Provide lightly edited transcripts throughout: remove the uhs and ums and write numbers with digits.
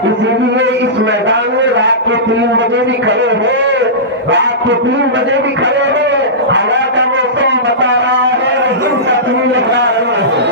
اسی لیے اس میدان میں رات کے 3 بجے بھی کھڑے ہیں، رات کے 3 بجے بھی کھڑے ہیں، ہوا کا موسم بتا رہا ہے حضور پتنی لہرا رہے ہیں،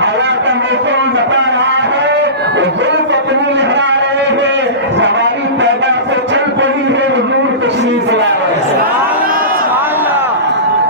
ہوا کا موسم بتا رہا ہے حضور پتنی لہرا رہے ہیں، سواری پیدا سے چل پڑی ہے حضور تشریف لا رہے ہیں۔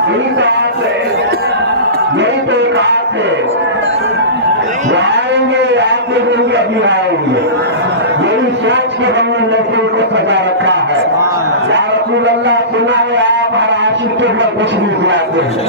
یہی تو آس ہے، یہی تو ایک آس ہے، آئیں گے آپ کے دن بھی ابھی آئیں گے، یہی سوچ کے ہم نے محفل کو سجا رکھا ہے۔ یا رسول اللہ سنا ہے آپ ہر عاشق کے گھر تشریف لاتے ہیں،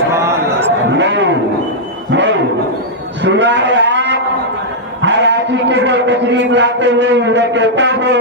نہیں سنا ہے آپ ہر عاشق کے گھر تشریف لاتے نہیں، میں کہتا ہوں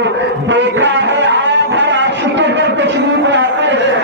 دیکھا ہے آپ ہر عاشق کے گھر تشریف لاتے ہیں،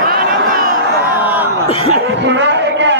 سنا ہے کیا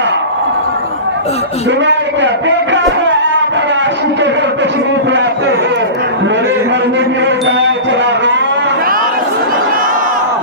دیکھا ہے آپ ہر عاشق کے گھر تشریف لاتے ہیں۔ میرے گھر میں بھی ہوتا ہے چراغاں،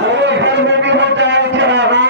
میرے گھر میں بھی ہوتا ہے چراغاں،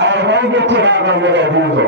اور ہوں گے چراغاں میرے حضور،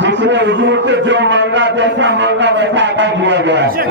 جس نے حضور سے جو مانگا جیسا مانگا ویسا عطا کیا گیا ہے۔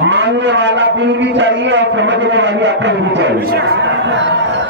مانگنے والا دل بھی چاہیے اور سمجھنے والی عقل بھی چاہیے۔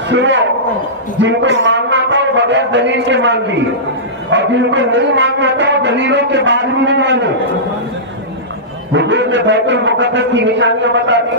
سنو، جن کو ماننا تھا وہ بغیر دلیل کے مان لیے، اور جن کو نہیں ماننا تھا وہ دلیلوں کے بعد بھی نہیں مانے۔ حضور نے بیت المقدس کی نشانیاں بتا دی،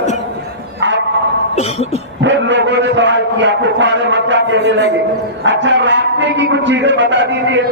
آپ پھر لوگوں نے سوال کیا، کفار مکہ کہنے لگے اچھا راستے کی کچھ چیزیں بتا دیجیے،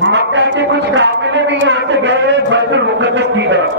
مکہ کے کچھ قافلے بھی یہاں سے گئے ہیں بیت المقدس کی طرف،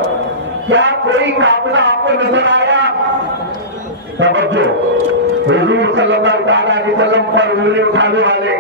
کیا کوئی قافلہ آپ کو نظر آیا؟ توجہ، حضور صلی اللہ تعالیٰ علیہ وسلم پر انگلی اٹھانے والے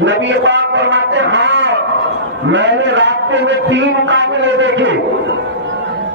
نبی پاک فرماتے ہیں ہاں میں نے راستے میں 3 قافلے دیکھے،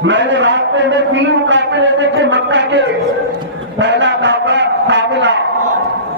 میں نے راستے میں 3 قافلے دیکھے مکہ کے۔ پہلا قافلہ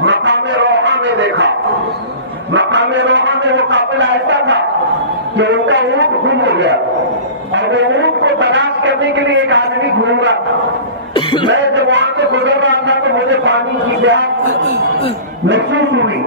مقام روحہ میں دیکھا، مقام روحہ میں وہ قافلہ ایسا تھا کہ ان کا اونٹ گم ہو گیا، اور وہ اونٹ کو تلاش کرنے کے لیے ایک آدمی گھوم رہا تھا۔ میں جب وہاں سے گزر رہا تھا تو مجھے پانی کی پیاس محسوس ہوئی،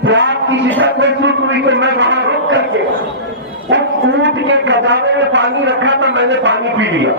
پیاس کی شدت محسوس ہوئی کہ میں وہاں رک کر کے اس اونٹ کے گداوے میں پانی رکھا تھا، میں نے پانی پی لیا۔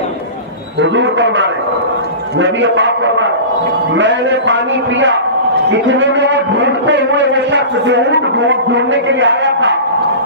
حضور فرمائے، نبی پاک فرمائے میں نے پانی پیا، اتنے میں وہ ڈھونڈتے ہوئے وہ شخص جو اونٹ ڈھونڈنے کے لیے آیا تھا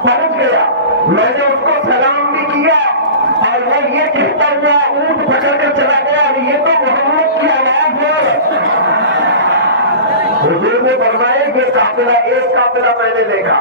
پہنچ گیا، میں نے اس کو سلام بھی کیا، اور وہ یہ کہتا ہوا اونٹ پکڑ کر چلا گیا یہ تو محمد کی آواز ہے۔ حضور نے فرمایا کہ قافلہ ایک قافلہ میں نے دیکھا،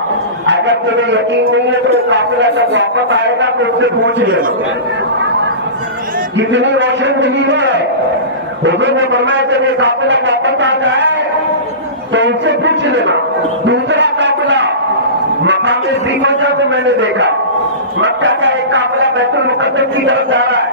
اگر تمہیں یقین نہیں ہے تو وہ قافلہ جب واپس آئے گا تو اس سے پوچھ لینا کتنی روشن دلیل ہے۔ حضور نے فرمایا جب یہ قافلہ واپس آ جائے تو ان سے پوچھ لینا۔ دوسرا قافلہ مقام سیمنجا کو میں نے دیکھا، مکہ کا ایک قافلہ بیت المقدس کی طرف جا رہا ہے،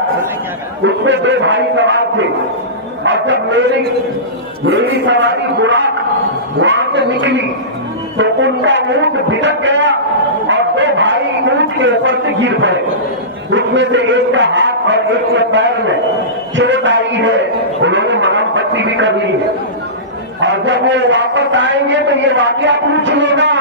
اس میں 2 بھائی سوار تھے، اور جب میری سواری براق وہاں سے نکلی تو ان کا اونٹ بھٹک گیا اور 2 بھائی اونٹ کے اوپر سے گر پڑے، اس میں سے ایک کا ہاتھ اور ایک کے پیر میں چوٹ آئی ہے، انہوں نے مرہم پٹی بھی کر لی ہے، اور جب وہ واپس آئیں گے تو یہ واقعہ پوچھ لینا۔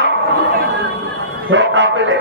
2 قافلے۔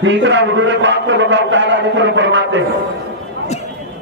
تیسرا حضور پاک صلی اللہ تعالیٰ علیہ وسلم فرماتے ہیں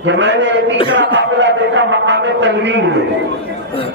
کہ میں نے تیسرا قافلہ دیکھا مقام تنویر میں،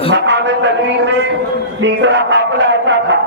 مقام تنویر میں تیسرا قافلہ ایسا تھا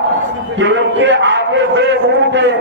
کہ ان کے آگے 2 اونٹ ہیں،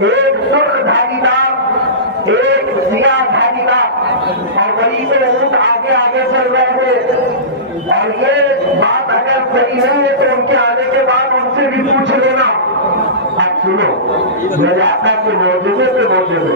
ایک سرخ دھاری دار ایک سیاہ دھاری دار، اور وہی سے اونٹ آگے آگے چل رہے تھے، اور یہ بات اگر صحیح نہیں ہے تو ان کے آنے کے بعد ان سے بھی پوچھ لینا۔ اب سنو، میرے آقا کے معجزے پہ معجزے،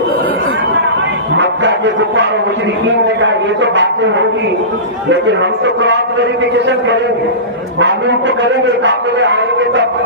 مکہ کے کفار و مشرکین نے کہا یہ تو باتیں ہوگی لیکن ہم تو کراس ویریفیکیشن کریں گے، معلوم تو کریں گے، قافلے آئیں گے تب۔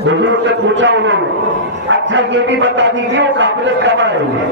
حضور سے پوچھا انہوں نے اچھا یہ بھی بتا دیجیے وہ قافلے کب آئیں گے،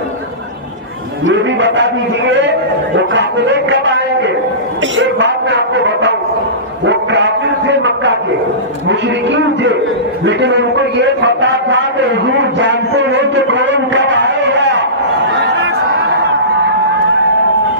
یہ بھی بتا دیجیے وہ قافلے کب آئیں گے۔ ایک بات میں آپ کو بتاؤں، وہ کافر تھے مکہ کے، مشرکین تھے، لیکن ان کو یہ پتا تھا کہ حضور جانتے ہیں کہ کون کب آئے گا۔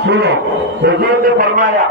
سنو، حضور نے فرمایا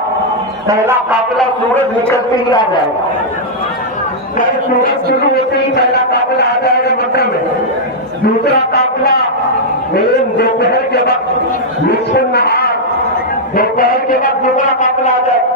پہلا قافلہ سورج نکلتے ہی آ جائے گا، کل سورج شروع ہوتے ہی پہلا قافلہ آ جائے گا مکہ میں، دوسرا قافلہ دوپہر کے وقت نصف النہار دوپہر کے بعد دوسرا قافلہ آ جائے گا،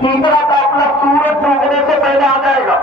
تیسرا قافلہ سورج ڈوبنے سے پہلے آ جائے گا۔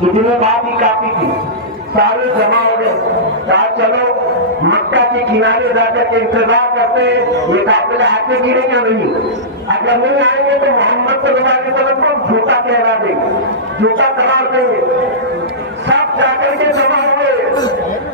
اتنی بات ہی کافی تھی، سارے جمع ہو گئے، کہا چلو مکہ کے کنارے جا کر کے انتظار کرتے ہیں یہ قافلہ آتے گرے یا نہیں، اگر نہیں آئیں گے تو محمد صلی اللہ علیہ وسلم کو جھوٹا کہلا دیں گے، جھوٹا قرار دیں گے۔ سب جا کر کے جمع ہوئے،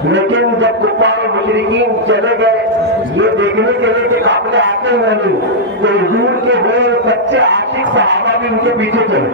لیکن جب کفار و مشرکین چلے گئے یہ دیکھنے کے لیے کہ قافلے آتے ہیں نہیں، تو حضور کے وہ سچے عاشق صحابہ بھی ان کے پیچھے چلے،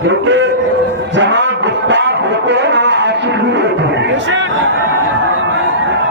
کیونکہ جہاں گستاخ ہوتے ہیں وہاں عاشق بھی ہوتے ہیں،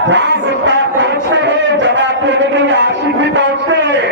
جہاں گستاخ پہنچتے ہیں جواب دینے کے لیے عاشق بھی پہنچتے ہیں۔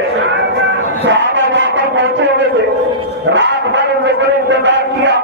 صحابہ وہاں پر پہنچے ہوئے تھے، رات بھر ان لوگوں نے انتظار کیا،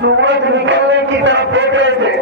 سورج نکلنے کی طرف دیکھ رہے تھے۔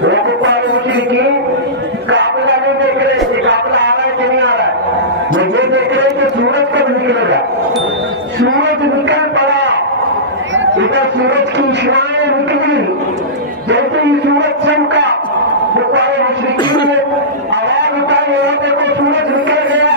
وہ کفار مشرکین قافلہ نہیں دیکھ رہے کہ قافلہ آ رہا ہے کہ نہیں آ رہا ہے، وہ یہ دیکھ رہے کہ سورج کب نکلے گا۔ سورج نکل پڑا، ادھر سورج کی شعاعیں نکلی، جیسے ہی سورج چمکا کفار مشرکین نے آواز اٹھائی، وہ دیکھو سورج نکل گیا،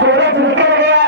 سورج نکل گیا۔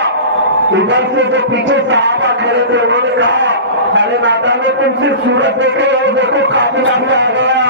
ادھر سے جو پیچھے صحابہ کھڑے تھے انہوں نے کہا ارے نادانو تم صرف سورج دیکھے اور دیکھو قافلہ بھی آ گیا،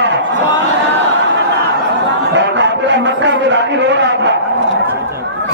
اور قافلہ مکہ میں داخل ہو رہا تھا،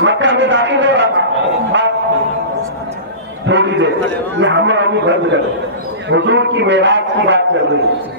مکہ میں داخل ہو رہا تھا۔ بات تھوڑی دیر یہ ہم بند کر حضور کی معراج کی بات چل رہی ہے،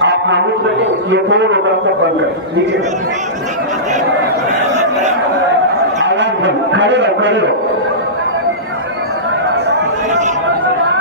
آپ خاموش رکھیں، یہ فون ہوگا سب بند کر نیچے آواز بند، کھڑے رہو کھڑے رہو۔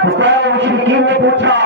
کفار مشرکین نے پوچھا،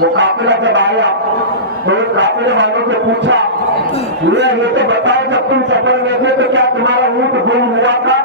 وہ قافلہ جب آیا تو قافلے والوں سے پوچھا یہ تو بتاؤ جب تم سفر میں تھے تو کیا تمہارا اونٹ گم ہوا تھا؟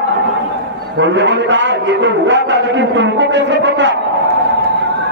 ان لوگوں نے کہا یہ تو ہوا تھا لیکن تم کو کیسے پتا؟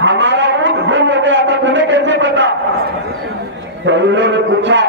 ہمارا اونٹ گم ہو گیا تھا تمہیں کیسے پتا؟ تو انہوں نے پوچھا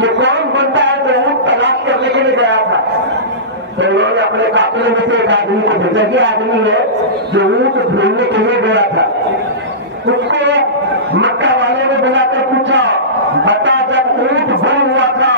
کہ کون بنتا ہے جو اونٹ تلاش کرنے کے لیے گیا تھا؟ تو انہوں نے اپنے قافلے میں سے ایک آدمی کو بھیجا، یہ آدمی ہے جو اونٹ ڈھونڈنے کے لیے گیا تھا۔ اس کو مکہ والے نے بلا کر پوچھا بتا جب اونٹ گم ہوا تھا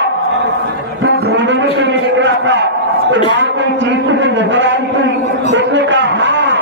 تو ڈھونڈنے کے لیے نکلا تھا تو وہاں کوئی چیز تمہیں نظر آئی تھی؟ اس نے کہا ہاں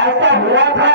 ایسا ہوا تھا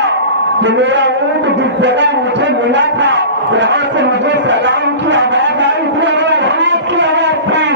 کہ میرا اونٹ جس جگہ مجھے ملا تھا وہاں سے مجھے سلام کی آواز آئی تھی اور آواز کی آواز تھی۔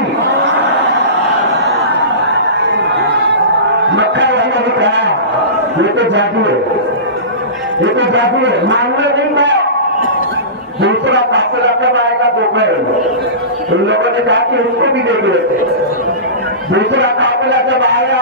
مکہ والے نے کہا یہ تو جادو ہے، یہ تو جادو ہے، ماننا نہیں تھا۔ دوسرا قافلہ کب آئے گا دوپہر میں، ان لوگوں نے کہا کہ اس کو بھی دیکھ لیتے۔ دوسرا قافلہ جب آیا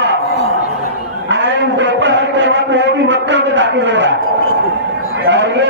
دوپہر کے وقت وہ بھی مکہ میں داخل ہو رہا ہے، اور یہ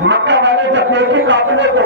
مکہ والے جب دیکھے قافلے کو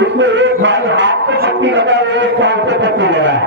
اس میں ایک بھائی ہاتھ پہ پٹی لگا ہے ایک پاؤں پہ پٹی لگا ہے،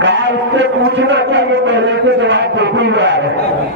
کہا اس سے پوچھنا کیا یہ پہلے سے جواب دیکھی ہوا ہے؟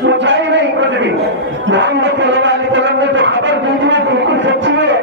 پوچھا ہی نہیں کچھ بھی۔ محمد صلی اللہ علیہ وسلم نے جو خبر دی تھی وہ بالکل سچی ہے۔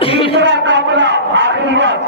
تیسرا قافلہ آخری بات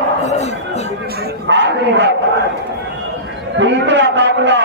تیسرا قافلہ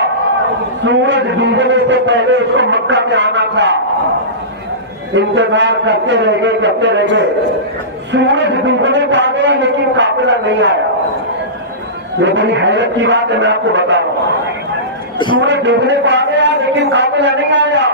سورج ڈوبنے سے پہلے اس کو مکہ میں آنا تھا، انتظار کرتے رہ گئے سورج ڈوبنے کو آ گیا لیکن قافلہ نہیں آیا۔ یہ بڑی حیرت کی بات ہے، میں آپ کو بتا رہا ہوں، سورج ڈوبنے کو آ گیا لیکن قافلہ نہیں آیا۔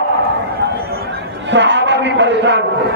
صحابہ بھی پریشان تھے،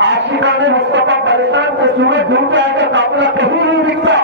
عاشقان مصطفیٰ پریشان تھے، سورج ڈوب جائے گا قافلہ کہیں نہیں دکھتا،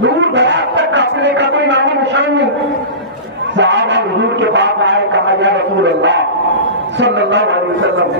دور دراز تک قافلے کا کوئی نام و نشان نہیں۔ صحابہ حضور کے پاس آئے، کہا یا رسول اللہ صلی اللہ علیہ وسلم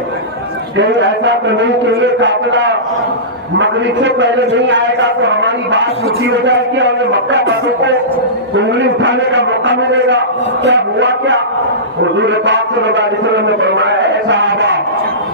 کہیں ایسا تو نہیں کہ یہ قافلہ مغرب سے پہلے نہیں آئے گا تو ہماری بات چھوٹی ہو جائے گی اور یہ مکہ والوں کو انگلی اٹھانے کا موقع ملے گا؟ کیا ہوا کیا؟ حضور پاک صلی اللہ علیہ وسلم نے فرمایا اے صحابہ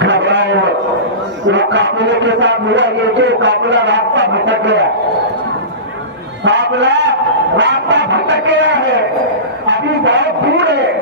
گھبرائے مت، وہ قافلے کے ساتھ ہوا یہ کہ قافلہ راستہ بھٹک گیا، قافلہ راستہ بھٹک گیا ہے، ابھی بہت دور ہے،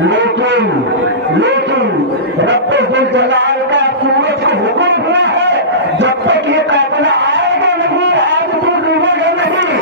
لیکن رب ذوالجلال کا سورج کو حکم ہوا ہے جب تک یہ قافلہ آئے گا نہیں آج تو ڈوبے گا نہیں۔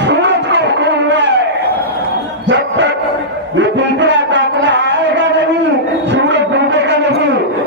سورج کو حکم ہوا ہے جب تک یہ تیسرا قافلہ آئے گا نہیں، سورج ڈوبے گا نہیں،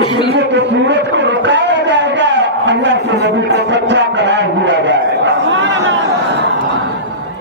اس لیے کہ سورج کو رکایا جائے گا، اللہ کے نبی کو سچا قرار دیا جائے گا۔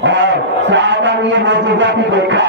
اور صحابہ نے یہ معجزہ بھی دیکھا،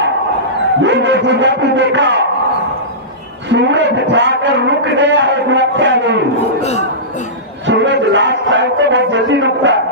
سورج جا کر رک گیا ہے، رکتا نہیں۔ سورج لاسٹ ٹائم تو بہت جلدی رکتا ہے،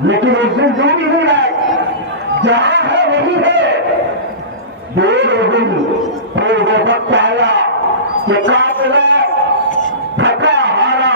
لیکن اس دن جو بھی نہیں آئے، جہاں ہے وہی ہے۔ دیر ہو گئی، پھر وہ وقت آیا کہ قافلہ تھکا ہارا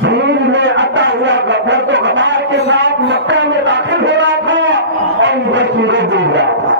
بھیڑ میں اٹا ہوا گرد و غبار کے ساتھ مکہ میں داخل ہو رہا تھا اور ادھر سورج ڈوب رہا تھا۔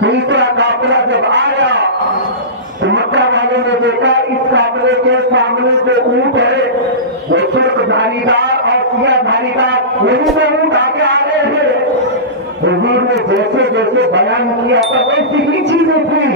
تیسرا قافلہ جب آیا تو مکہ والوں نے دیکھا اس قافلے کے سامنے جو اونٹ ہے وہ سرخ دھاری دار اور سیاہ دھاری دار، وہی تو اونٹ آگے آ رہے ہیں۔ حضور نے جیسے جیسے بیان کیا تھا ویسی ہی چیزیں تھی،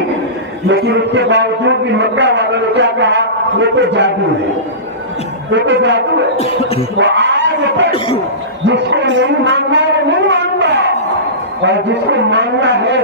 لیکن اس کے باوجود بھی مکہ والوں نے کیا کہا، یہ تو جادو ہے، یہ تو جادو ہے۔ وہ آج تک جس کو نہیں ماننا وہ نہیں مانتا، اور جس کو ماننا ہے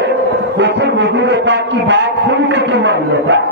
وہ صرف حضور پاک کی بات سن کر کے مان لیتا ہے۔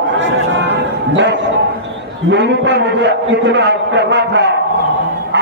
بس یہیں پر مجھے اتنا عرض کرنا تھا۔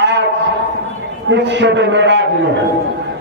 آج اس شب معراج میں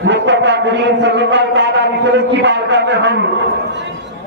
مصطفیٰ کریم صلی اللہ علیہ وسلم کی بارگاہ میں ہم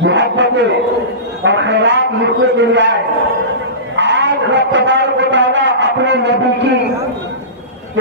محبتیں اور خیرات لکھنے کے لیے آئے۔ آج رب تبارک و تعالیٰ اپنے نبی کی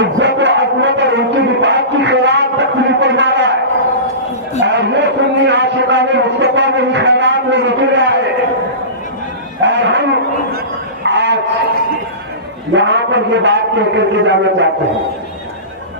عزت و عظمت اور ان کی دفاع کی خیرات تقسیم فرما رہا ہے، اور یہ سنی عاشقان مصطفیٰ میں بھی خیرات میں نکل رہا ہے۔ اور ہم آج یہاں پر یہ بات کہہ کر کے جانا چاہتے ہیں،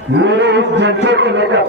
میرے اس جلسے کو لے کر،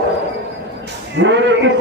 میرے اس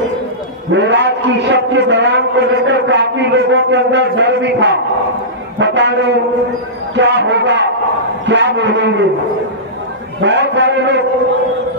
معراج کی شب کے بیان کو لے کر کافی لوگوں کے اندر ڈر بھی تھا، پتہ نہیں کیا ہوگا، کیا بولیں گے۔ بہت سارے لوگ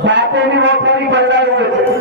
باتیں بھی بہت ساری بدلائے ہوئے تھے،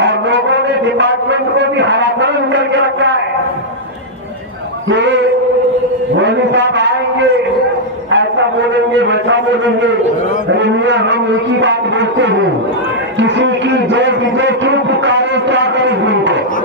اور لوگوں نے ڈپارٹمنٹ کو بھی ہراسان کر کے رکھا ہے کہ مولوی صاحب آئیں گے، ایسا بولیں گے، ویسا بولیں گے۔ میاں ہم ایک ہی بات بولتے ہیں، کسی کی جے وجے کیوں پکارے، کیا غرض ہم کو،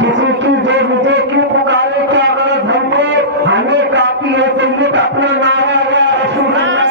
کسی کی جے وجے کیوں پکارے، کیا غرض ہم کو، ہمیں کافی ہے سید اپنا نعرہ یا رسول اللہ،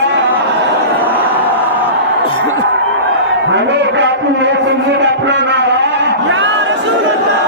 ہمیں کافی ہے سید اپنا نعرہ یا رسول اللہ۔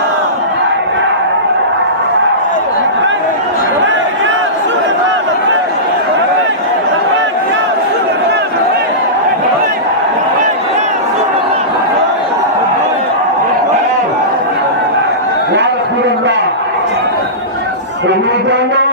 جانا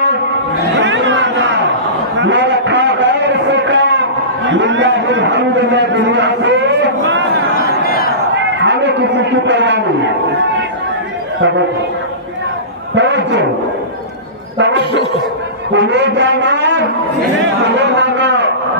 نہ رکھا غیر سے کام، للہ الحمد میں دنیا سے ہمیں کسی کی پرواہ نہیں ہے۔ توجہ تمہیں جانا تمہیں مانا،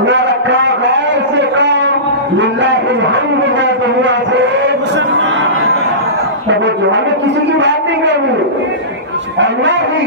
نہ رکھا غیر سے کام، للہ الحمد میں دنیا سے توجہ، ہمیں کسی کی بات نہیں کرنی، اور نہ ہی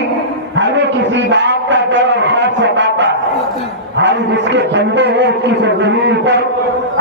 ہمیں کسی بات کا ڈر اور خوف ستاتا ہے۔ ہم جس کے بندے ہیں اس کی سرزمین پر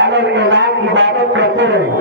الگ اعلان عبادت کرتے رہیں،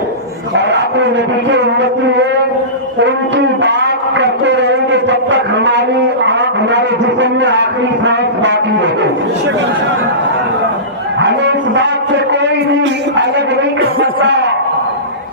اور اپنے نبی کے امتی ہیں ان کی بات کرتے رہیں گے جب تک ہمارے جسم میں آخری سانس باقی رہے۔ ہمیں اس بات سے کوئی بھی الگ نہیں کر سکتا۔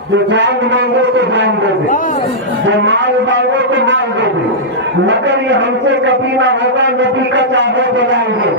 جو جان مانگو تو جان دے دے، جو مال مانگو تو مال دے دے، مگر یہ ہم سے کبھی نہ ہوگا نبی کا چاہے جلائیں گے۔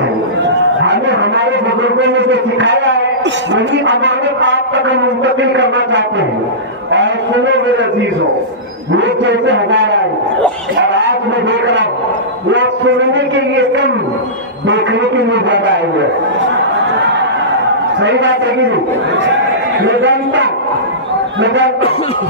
ہمیں ہمارے بزرگوں نے جو سکھایا ہے وہی امانت آپ تک ہم منتقل کرنا چاہتے ہیں۔ اور سنو میرے عزیزوں، لوگ جیسے ہزار آئے اور آج میں دیکھ رہا ہوں وہ سننے کے لیے کم، دیکھنے کے لیے زیادہ آئے ہوئے۔ صحیح بات ہے کہ نہیں؟ میں جانتا ہوں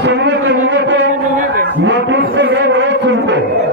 سننے کے لیے تو یوٹیوب سے لوگ روز سنتے ہیں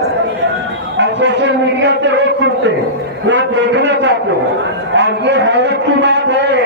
اور سوشل میڈیا سے روز سنتے ہیں، وہ دیکھنا چاہتے ہیں۔ اور یہ حیرت کی بات ہے،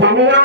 دنیا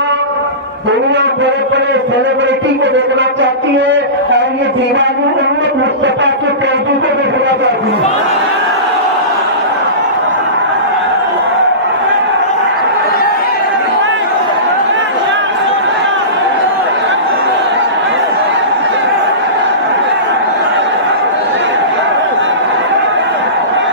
بڑے بڑے سیلیبریٹی کو دیکھنا چاہتی ہے، اور یہ دیوانی امت مصطفیٰ کے قیدی کو دیکھنا چاہتی ہے۔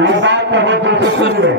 یہ بات توجہ سے سنیے،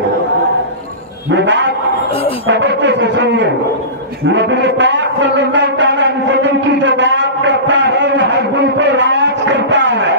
یہ بات توجہ سے سنیے۔ نبی پاک صلی اللہ تعالیٰ علیہ وسلم کی جو بات کرتا ہے وہ ہر دل پہ راج کرتا ہے۔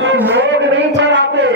تو لوگ نہیں چڑھاتے،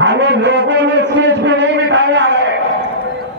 ہمیں لوگوں نے اسٹیج پہ نہیں بٹھایا ہے،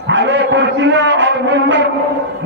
ہمیں کرسیاں اور منبر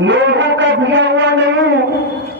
لوگوں کا دیا ہوا نہیں،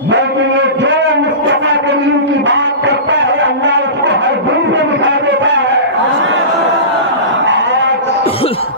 بلکہ یہ جو مصطفیٰ کریم کی بات کرتا ہے اللہ اس کو ہر دل پہ بٹھا دیتا ہے۔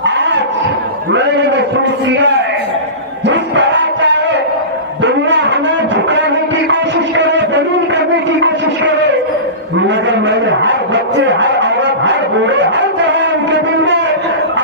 آج میں نے محسوس کیا ہے جس طرح چاہے دنیا ہمیں جھکانے کی کوشش کرے، دلیل کرنے کی کوشش کرے، مگر میں نے ہر بچے، ہر عورت، ہر بوڑھے، ہر جوان کے دل میں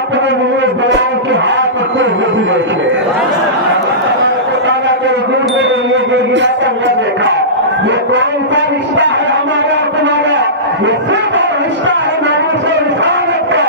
اپنے لیے بڑوں کے ہاتھ رکھتے ہوئے بھی دیکھے۔ تعالیٰ کے حضور میں نے یہ جو گرا کر نہ دیکھا، یہ کون سا رشتہ ہے ہمارا اور تمہارا؟ یہ صرف اور رشتہ ہے ناموس و رسالت کا،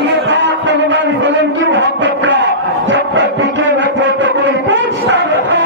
یہ پاک صلی اللہ علیہ وسلم کی محبت کا۔ جب تک دکھے نہ تھے تو کوئی پوچھتا نہ تھا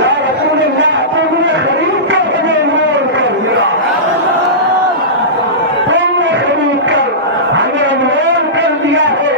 یا رسول اللہ تم نے خرید کر ہمیں مول کر دیا، تم نے خرید کر ہمیں مول کر دیا ہے۔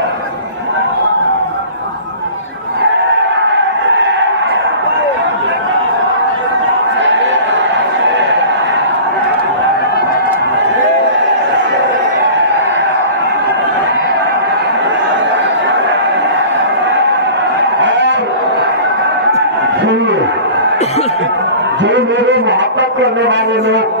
جو میرے محبت کرنے والے لوگ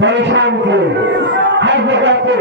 پریشان تھے، ہر جگہ سے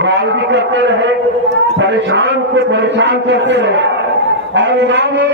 کال بھی کرتے رہے، پریشان سے پریشان کرتے رہے، اور انہوں نے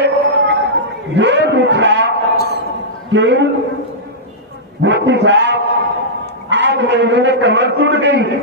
یہ پوچھا کہ مفتی صاحب 8 مہینے میں کمر ٹوٹ گئی،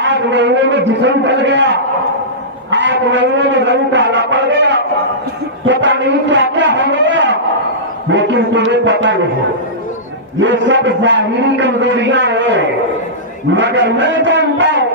8 مہینے میں جسم جل گیا، 8 مہینے میں رنگ کالا پڑ گیا، پتا نہیں کیا کیا ہو گیا، لیکن تمہیں پتا نہیں، یہ سب ظاہری کمزوریاں ہیں، مگر میں جانتا ہوں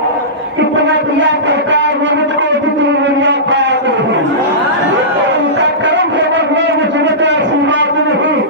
اتنا دیا سرکار نے مجھ کو جتنی دنیا پاس نہیں، یہ تو ان کا کرم ہے، ورنہ مجھ میں تو ایسی بات نہیں،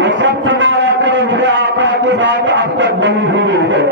یہ سب تمہارا کرم ہے، آقا کی بات اب تک بنی ہوئی ہے۔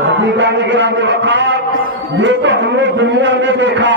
حقیقت گرامی وقات، یہ تو ہم نے دنیا میں دیکھا،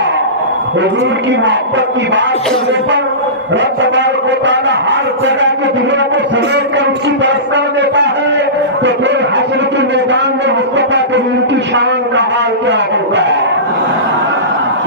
حضور کی محبت کی بات کرنے پر رب تبارک و تعالیٰ ہر جگہ کے دلوں کو سمیٹ کر اس کی طرف کر دیتا ہے، تو پھر حشر کے میدان میں مصطفیٰ کریم کی شان کا حال کیا ہوگا؟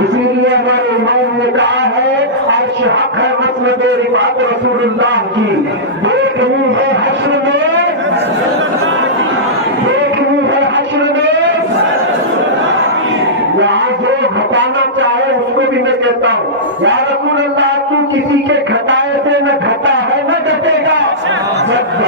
اسی لیے ہمارے امام نے کہا ہے عرش حق ہے مسند رفعت رسول اللہ کی، دیکھنی ہے حشر میں، دیکھنی ہے حشر میں، یہاں جو گھٹانا چاہے اس کو بھی میں کہتا ہوں یا رسول اللہ تو کسی کے گھٹائے سے نہ گھٹا ہے نہ گھٹے گا، جب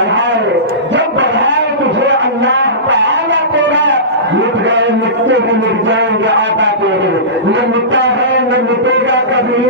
بڑھائے تجھے اللہ تعالیٰ تیرا، مٹ گئے مٹتے ہی مٹ جائیں گے آقا تیرے، نہ مٹا ہے نہ مٹے گا کبھی۔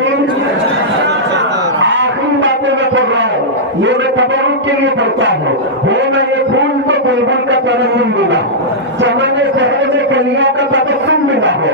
آخری باتیں میں پڑھ رہا ہوں، یہ میں تبرک کے لیے پڑھتا ہوں، ہو میں یہ پھول تو بلبل کا ترنم ملا ہو، چمن شہر میں کلیوں کا تبسم ملا ہو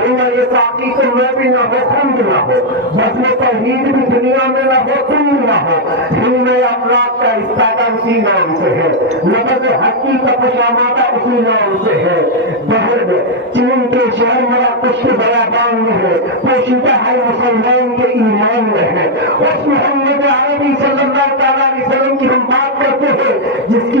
میں یہ ساقی سے میں بھی نہ ہو تم بھی نہ ہو، بس میں توحید بھی دنیا میں نہ ہو تم بھی نہ ہو، دل میں امراض کا استادہ اسی نام سے ہے، لفظ حق کی تپشاماتا اسی نام سے ہے، بہر میں چین کے شہر مرا کشت بیابان میں ہے، پوشیدہ ہے مسلمان کے ایمان میں ہے، اس محمد عربی صلی اللہ تعالیٰ علیہ وسلم کی ہم بات کرتے ہیں جس کی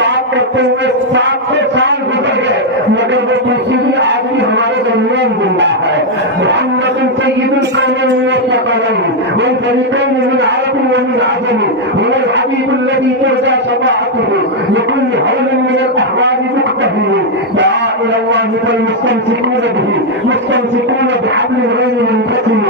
بات کرتے ہوئے 700 سال گزر گئے، مگر وہ دوسری آج بھی ہمارے درمیان زندہ ہے۔ محمد سید القومین والثقلین والفریقین من عرب ومن عجم، هو الحبیب الذی ترجى شفاعته لكل حول من الاحوال مقتحم، دعا الى الله فالمستمسكون به مستمسكون بحبل غير منقسم،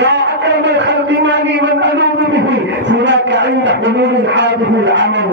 يا اکرم الخلق ما لي من الوذ به سواك عند حلول الحادث العمم۔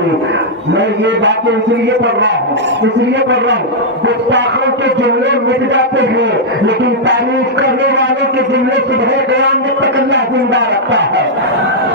میں یہ باتیں اس لیے پڑھ رہا ہوں گستاخوں کے جملے مٹ جاتے ہیں لیکن تعریف کرنے والوں کے جملے صبح قیامت تک اللہ زندہ رکھتا ہے۔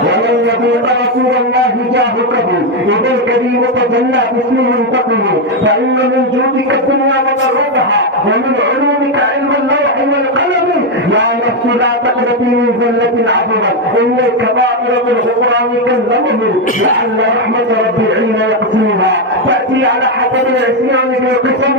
وَلَنْ يَبِيقَ رَسُولَ اللَّهِ جَاهُكَهُ إِذَا الْكَرِيمُ تَجَلَّى بِاسْمِهِ انتقم، فإن من جودك الدنيا وضرتها ومن علومك علم اللوح والقلم، يا نفس لا تقنطي من ذلة عظمت إن الكبائر بالغفران كالذنب، لعل رحمة ربي حين يقسمها تأتي على حسب العصيان بالقسم،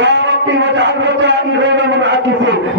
يا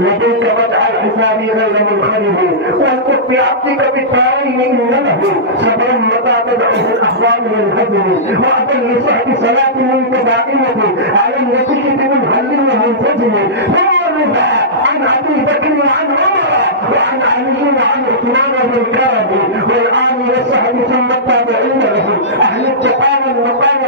لیکن کبت الحسابی غیر منخرب والقط بعبدك بالطائر انه صبر متى تدعو الاحوال والهزم واضل صحب صلاه منك دائمه على النتيجه منهل ومنتجم ثم رضا عن ابي بكر وعن عمر وعن علي وعن عثمان والكرم والآل والصحب ثم التابعين لهم اهل التقى والمقام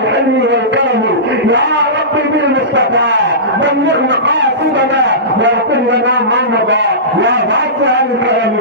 الحلم والكرم يا رب بالمصطفى بلغ مقاصدنا واغفر لنا ما مضى يا واسع الكرم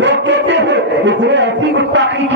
لوگ کہتے ہیں اس نے ایسی گستاخی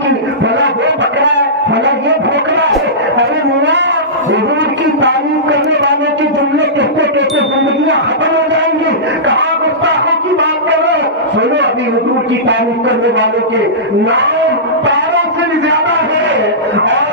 کی فلاں وہ بکرا ہے فلاں یہ بھوکرا ہے. ارے میاں حضور کی تعریف کرنے والوں کے جملے کہتے کہتے زندگیاں ختم ہو جائیں گی. کہاں گستاخوں کی بات کرو. سنو ابھی حضور کی تعریف کرنے والوں کے نام تاروں سے بھی زیادہ ہے اور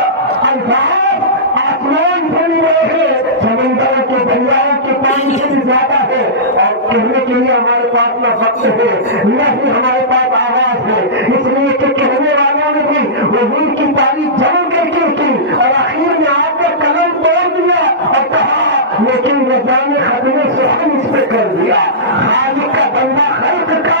الفاظ آسمان سے بھی بڑے ہیں, سمندروں کے دریاؤں کے پانی سے بھی زیادہ ہے. اور کہنے کے لیے ہمارے پاس نہ وقت ہے نہ ہی ہمارے پاس آواز ہے, اس لیے کہ کہنے والوں نے بھی حضور کی تعریف جمع کر کے کی اور آخر میں آ کر قلم توڑ دیا اور کہا لیکن رضا نے ختم سخن اس پہ کر دیا. خالق کا بندہ خلق کا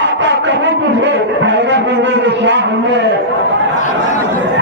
آقا کہوں تجھے حیرت میرے شاہ میں,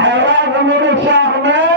حیرت میرے شاہ میں,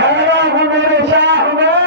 حیرت میرے شاہ میں.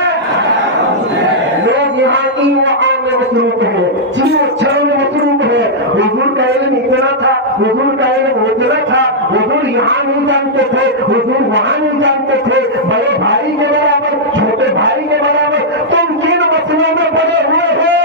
لوگ یہاں کی وہاں میں مصروف ہے, چیز اچھروں میں مصروف ہے. حضور کا علم اتنا تھا, حضور کا علم اتنا تھا, حضور یہاں نہیں جانتے تھے, حضور وہاں نہیں جانتے تھے. بڑے بھائی کے برابر, چھوٹے بھائی کے برابر تم کن مسئلوں میں پڑے ہوئے ہو,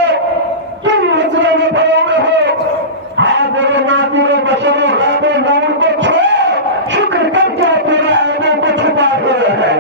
کن مسئلوں میں پڑے ہوئے ہو. حاضر ناظر بشر و غیب نور کو چھوڑ, شکر کر کیا تیرے عیبوں کو چھپا ہوئے ہے.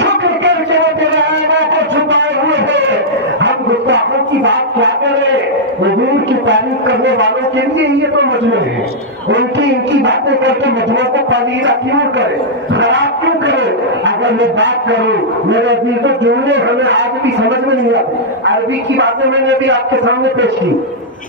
شکر کر کے تیرے عیبوں کو چھپائے ہوئے ہیں. ہم گستاخوں کی بات کیا کریں, حضور کی تعریف کرنے والوں کے لیے یہ تو مجموع ہے. ان کی باتیں کر کے مجموع کو پذیرا کیوں کرے, خراب کیوں کرے. اگر میں بات کروں میرے عزیزوں, جملے ہمیں آج بھی سمجھ میں نہیں آتے. عربی کی باتیں میں نے بھی آپ کے سامنے پیش کی.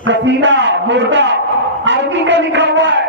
قصیدہ مردہ عربی کا لکھا ہوا ہے,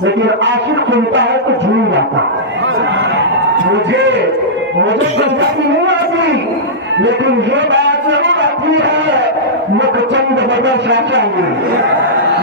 لیکن عاشق سنتا ہے تو جھوم جاتا. مجھے پنجابی نہیں آتی, لیکن یہ بات ضرور آتی ہے مکھ چند بدر شاچانی,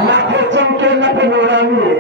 ناکھے چمکے نت نورانی,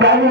کالی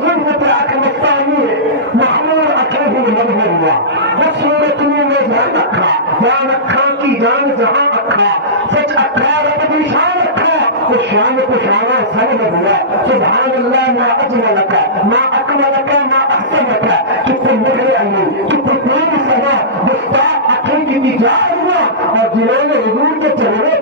ظلمت آنکھ مستانی, محمود اکھے بھی مدھوریا. بس صورت میں جان رکھا کی جان جہاں رکھا, سچ اکھا رب کی شان رکھا, تو شان کو شانہ سر بدلا. سبحان اللہ ما اجملک ما اکملک ما احسنک, کتنے مہر علی کتنے تیز سنا گستاخ اکھے کی تجار ہوا. اور جنہوں نے حضور کے چہرے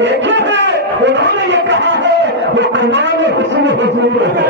دیکھے ہیں انہوں نے یہ کہا ہے وہ کمال حسن حضور ہے.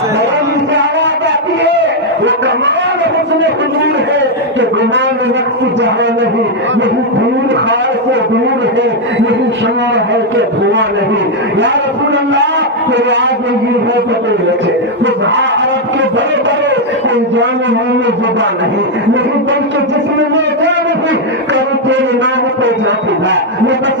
بیان سے آواز آتی ہے وہ کمال حسن حضور ہے کہ گمان نقص جہاں نہیں, یہی دھول خار سے دور ہے, یہی شمع ہے کہ دھواں نہیں. یا رسول اللہ تیرے آگے یہ ہے پتے رکھے فضحا عرب کے بڑے بڑے کوئی جان منہ میں زبان نہیں بلکہ جسم میں جان نہیں. کبھی تیرے نام پہ جا پڑا میں بس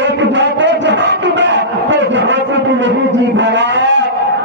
ایک جاتے جہاں پڑا تو جہاں سے تو نہیں جی بھرا.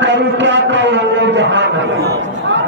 کبھی کیا کرو جہاں نہیں,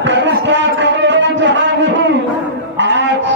کبھی کیا کرو جہاں نہیں. آج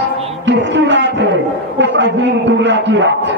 کس کی بات ہے, اس عظیم دولہا کی بات,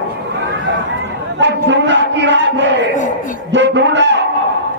اس دولہا کی بات ہے جو دولہا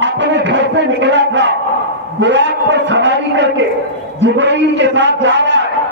اپنے گھر سے نکلا تھا براق پر سواری کر کے جبرائیل کے ساتھ جا رہا ہے.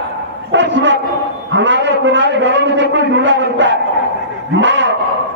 اس وقت ہمارے تمہارے گھروں میں جب کوئی دولہا بنتا ہے, ماں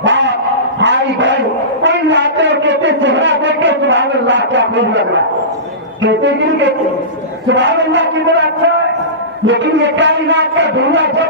باپ بھائی بہن کوئی آتے اور کہتے چہرہ دیکھ کے سبحان اللہ کیا خوب لگ رہا ہے, کہتے کہ سبحان اللہ کی طرح اچھا ہے. لیکن یہ کائنات کا دولہا جب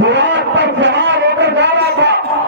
براق پر سوار ہو کر جا رہا تھا,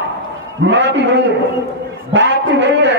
ماں بھی نہیں ہے, باپ بھی نہیں ہے,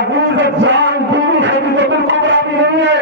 عزیز جان بیوی خدیجہ الکبریٰ بھی نہیں ہے,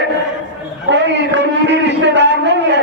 کوئی قریبی رشتے دار نہیں ہے.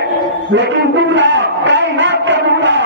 لیکن دولہا, کائنات کا دولہا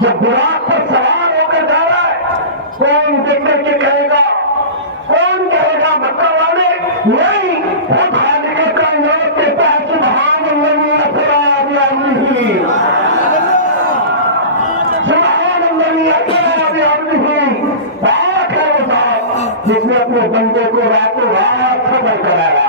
جب براق پر سوار ہو کر جا رہا ہے, کون دیکھ کر کے کہے گا, کون کہے گا مکہ والے نہیں, خود خالق کائنات کہتا ہے سبحان اللہ اسریٰ بعبدہ, سبحان اللہ اسریٰ بعبدہ. پاک ہے وہ ذات جس نے اپنے بندے کو راتوں رات خبر کرایا.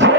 6